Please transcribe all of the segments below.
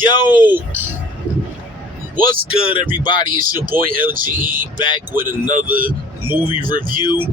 Yo, what's good, everybody? It's your boy LGE back with another movie review,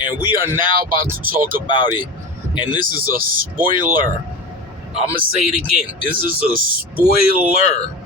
and we are now about to talk about it. And this is a spoiler. I'm gonna say it again. This is a spoiler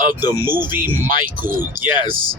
of the movie Michael. Yes,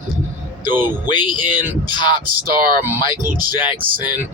the weigh-in pop star Michael Jackson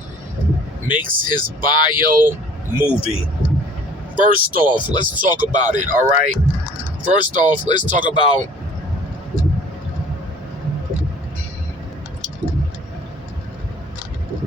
makes his bio movie. First off, let's talk about it, all right? First off, let's talk about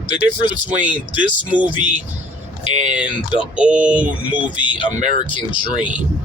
the difference between this movie and the old movie American Dream.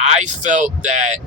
I felt that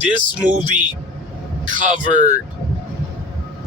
this movie covered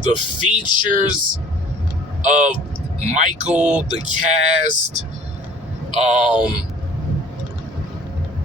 the features of Michael, the cast,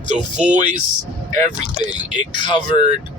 the voice, everything. It covered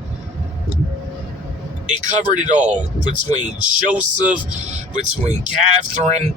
it all, between Joseph, between Catherine.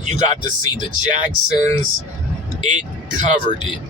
You got to see the Jacksons. It covered it.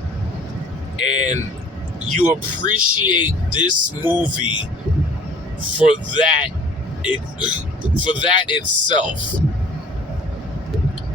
And you appreciate this movie for that itself.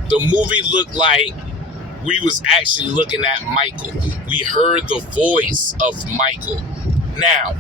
The movie looked like we was actually looking at Michael. We heard the voice of Michael. Now,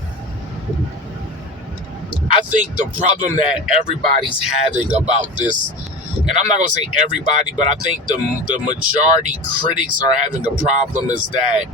I think the problem that everybody's having about this, and I'm not going to say everybody, but I think the majority critics are having a problem, is that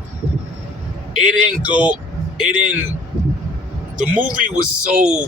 the movie was so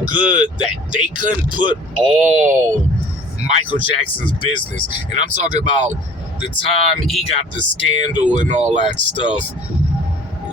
good that they couldn't put all Michael Jackson's business. And I'm talking about the time he got the scandal and all that stuff.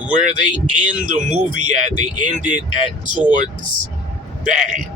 Where they end the movie at, they ended at towards Bad,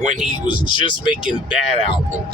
when he was just making Bad album.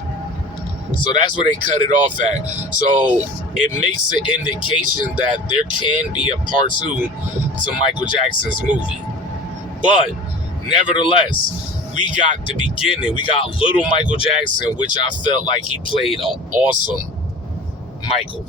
So that's where they cut it off at. So it makes an indication that there can be a part 2 to Michael Jackson's movie. But nevertheless, we got the beginning. We got little Michael Jackson, which I felt like he played an awesome Michael.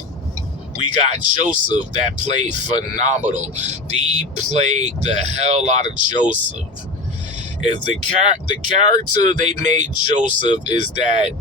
We got Joseph, that played phenomenal. He played the hell out of Joseph. If the character they made Joseph is that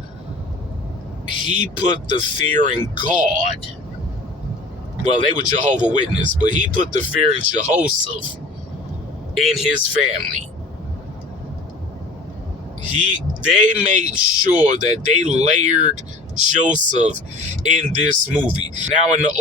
he put the fear in God. Well, they were Jehovah's Witnesses, but he put the fear in Jehoshaphat in his family. They made sure that they layered Joseph in this movie. Now, in the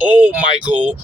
old Michael,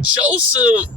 Joseph,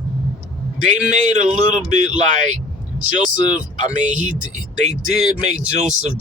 they made a little bit like Joseph. I mean, they did make Joseph,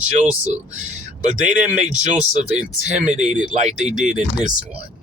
but they didn't make Joseph intimidated like they did in this one.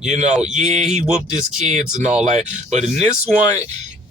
You know, yeah, he whooped his kids and all that, but in this one,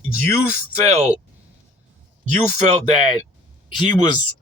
you felt that he was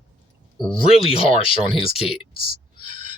really harsh on his kids.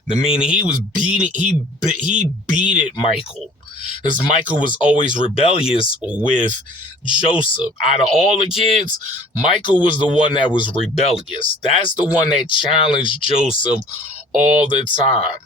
I mean, he beat it, Michael. Because Michael was always rebellious with Joseph. Out of all the kids, Michael was the one that was rebellious. That's the one that challenged Joseph all the time.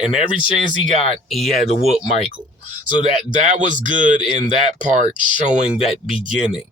And every chance he got, he had to whoop Michael. So that was good in that part, showing that beginning.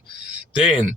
Then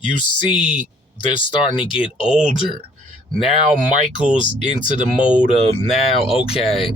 you see they're starting to get older. Now Michael's into the mode of, now, okay,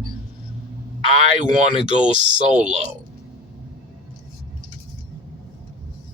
I want to go solo.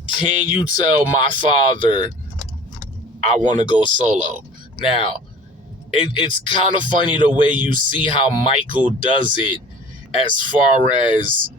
Can you tell my father I want to go solo? Now, it's kind of funny the way you see how Michael does it, as far as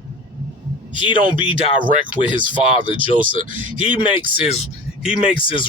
he don't be direct with his father, Joseph. He makes his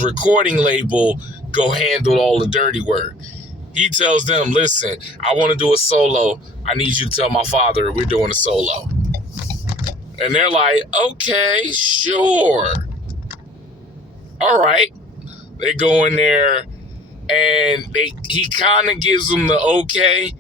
recording label go handle all the dirty work. He tells them, listen, I want to do a solo. I need you to tell my father we're doing a solo. And they're like, okay, sure. All right. They go in there and he kind of gives them the okay,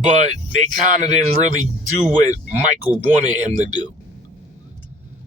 but they kind of didn't really do what Michael wanted him to do.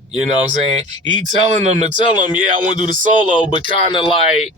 You know what I'm saying? He telling them to tell him, yeah, I want to do the solo, but kind of like,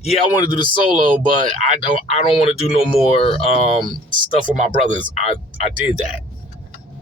yeah, I want to do the solo, but I don't want to do no more stuff with my brothers. I did that.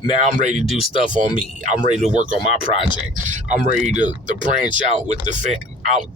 Now I'm ready to do stuff on me. I'm ready to work on my project. I'm ready to branch out with the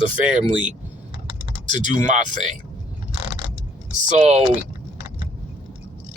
family to do my thing. So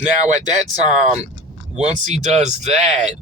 now at that time, once he does that,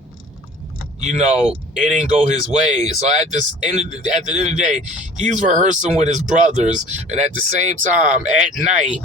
it didn't go his way. So at the end of the day, he's rehearsing with his brothers, and at the same time, at night,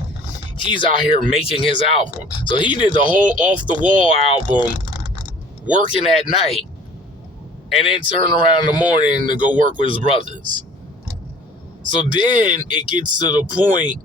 he's out here making his album. So he did the whole Off the Wall album, working at night, and then turn around in the morning to go work with his brothers. So then it gets to the point,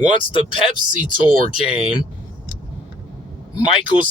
once the Pepsi tour came, Michael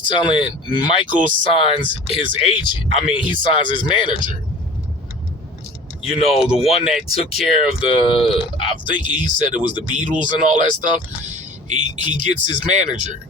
signs his agent. He signs his manager. The one that took care of I think he said it was the Beatles and all that stuff. He gets his manager.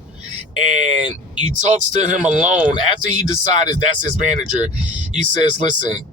And he talks to him alone. After he decided that's his manager, he says, listen,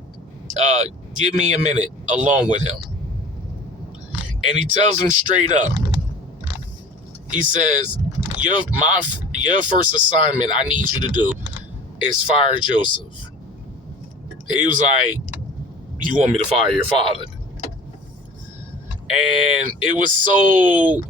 give me a minute alone with him. And he tells him straight up. He says, your first assignment I need you to do is fire Joseph. He was like, you want me to fire your father? And it was so,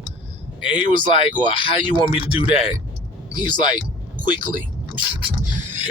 and he was like, well, how you want me to do that? He's like, quickly.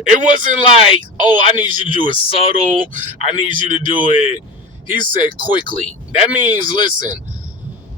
It wasn't like, oh, I need you to do it subtle. I need you to do it. He said quickly. That means, listen,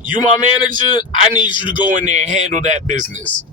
you my manager, I need you to go in there and handle that business.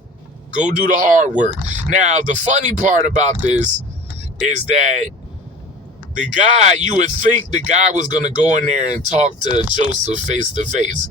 Go do the hard work. Now, the funny part about this is that the guy, you would think the guy was going to go in there and talk to Joseph face to face.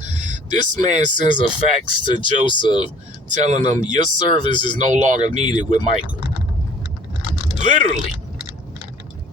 This man sends a fax to Joseph telling him your service is no longer needed with Michael. Literally,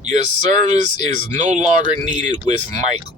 your service is no longer needed with Michael.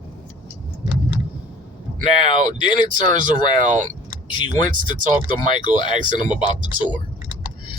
Now, then it turns around. He went to talk to Michael, asking him about the tour,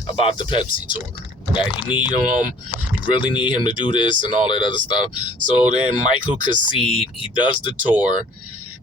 about the Pepsi tour. That he need him, he really need him to do this and all that other stuff. So then Michael concede, he does the tour,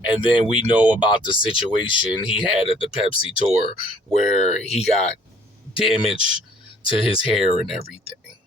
and then we know about the situation he had at the Pepsi tour where he got damage to his hair and everything.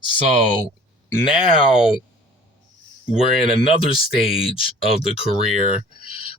So now we're in another stage of the career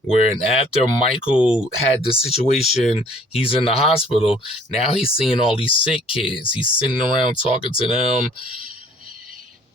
where after Michael had the situation, he's in the hospital. Now he's seeing all these sick kids. He's sitting around talking to them.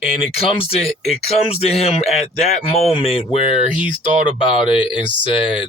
And it comes to him at that moment where he thought about it and said,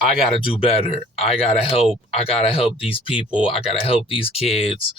I got to do better. I got to help these people. I got to help these kids.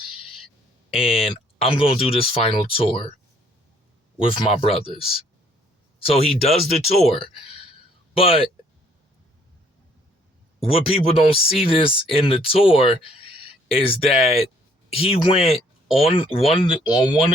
And I'm going to do this final tour with my brothers. So he does the tour. But what people don't see this in the tour is that he went on one of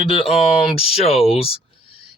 the shows.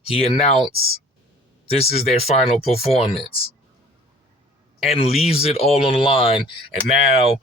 He announced this is their final performance and leaves it all on the line. And now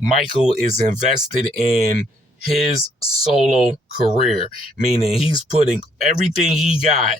Michael is invested in his solo career, meaning he's putting everything he got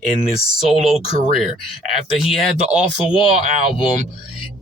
in this solo career. After he had the Off the Wall album,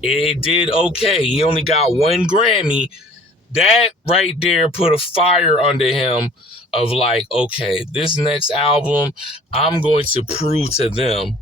it did okay. He only got 1 Grammy. That right there put a fire under him of like, okay, this next album, I'm going to prove to them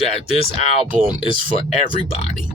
that this album is for everybody.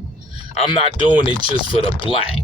I'm not doing it just for the black.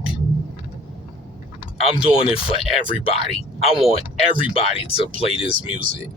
I'm doing it for everybody. I want everybody to play this music.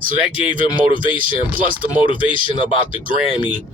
So that gave him motivation. Plus the motivation about the Grammy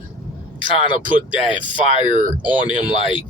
kind of put that fire on him. Like,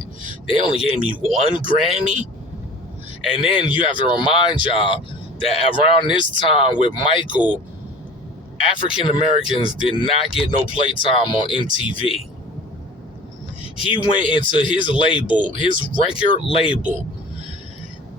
they only gave me 1 Grammy? And then you have to remind y'all that around this time with Michael, African Americans did not get no playtime on MTV. He went into his label, his record label,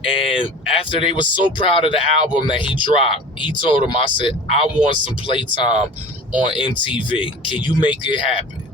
and after they were so proud of the album that he dropped, he told him, I said, I want some playtime on MTV. Can you make it happen?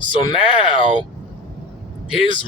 So now his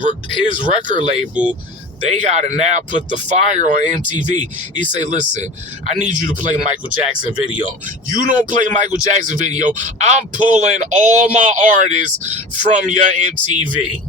record label They got to now put the fire on MTV. He say, listen, I need you to play Michael Jackson video. You don't play Michael Jackson video, I'm pulling all my artists from your MTV.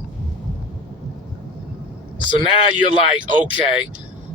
So now you're like, okay,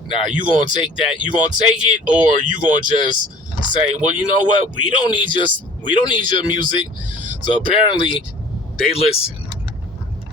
now you going to take that, you going to take it, or you going to just say, well, you know what? We don't need your music. So apparently they listen.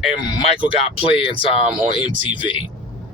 And Michael got playing time on MTV.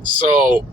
So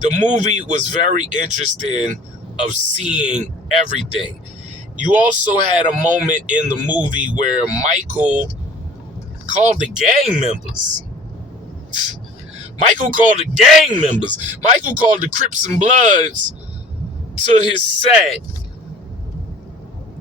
the movie was very interesting of seeing everything. You also had a moment in the movie where Michael called the gang members. Michael called the Crips and Bloods to his set.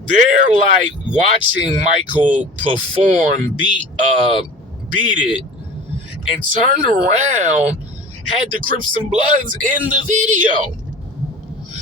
They're like watching Michael perform Beat It, and turned around, had the Crips and Bloods in the video.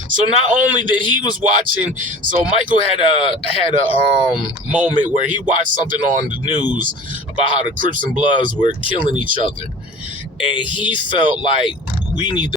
So not only that he was watching, so Michael had a moment where he watched something on the news about how the Crips and Bloods were killing each other, and he felt like we need